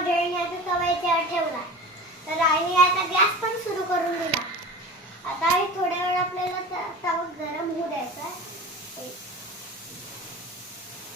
माझ्या आईने आता तवा याच्यावर ठेवला, तर आईने आता गॅस पण सुरू करून दिला. आता थोड्या वेळ आपल्याला तवा गरम होऊ द्यायचा.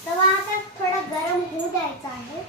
तवा आता थोडा गरम होऊ द्यायचा आहे.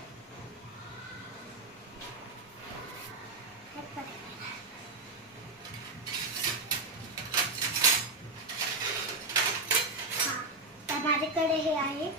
माझ्याकडे हे आहे.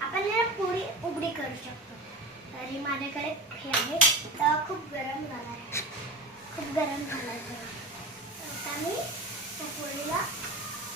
आपण याला पोळी उघडी करू शकतो. तरी माझ्याकडे हे आहे. तवा खूप गरम झाला आहे. खूप गरम झाला आहे. आता मी त्या पोळीला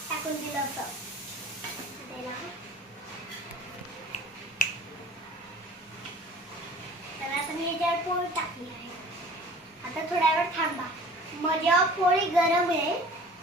टाकून दिलं होतं. तर आता मी याच्यावर पोळी टाकली आहे. आता थोड्या वेळ थांबा. मग जेव्हा पोळी गरम येईल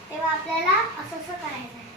तेव्हा आपल्याला असं करायचं आहे.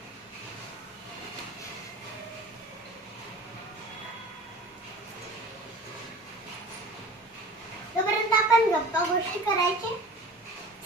तोपर्यंत आपण गप्पा गोष्टी करायची.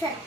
चला,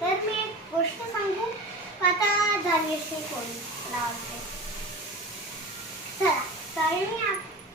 तर मी एक गोष्ट सांगू. आता झाली अशी पोळी लावते. चला, तर मी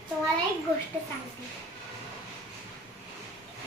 तुम्हाला एक गोष्ट सांगते.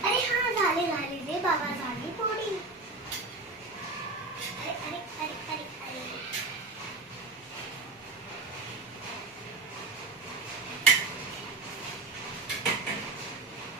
अरे हा, झाली रे बाबा, झाली पोळी. अरे अरे अरे अरे अरे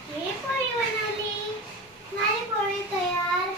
हे पोळी बनवली. माझी पोळी तयार.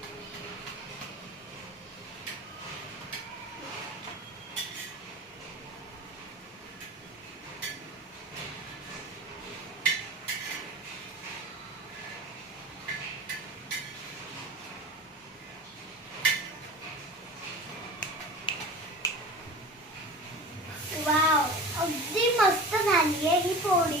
वाव, अगदी मस्त झाली आहे ही पोळी.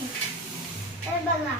तर बघा,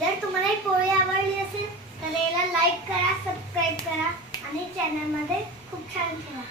जर तुम्हाला ही पोळी आवडली असेल तर याला लाईक करा, सबस्क्राईब करा आणि चॅनलमध्ये खूप छान ठेवा.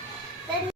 तर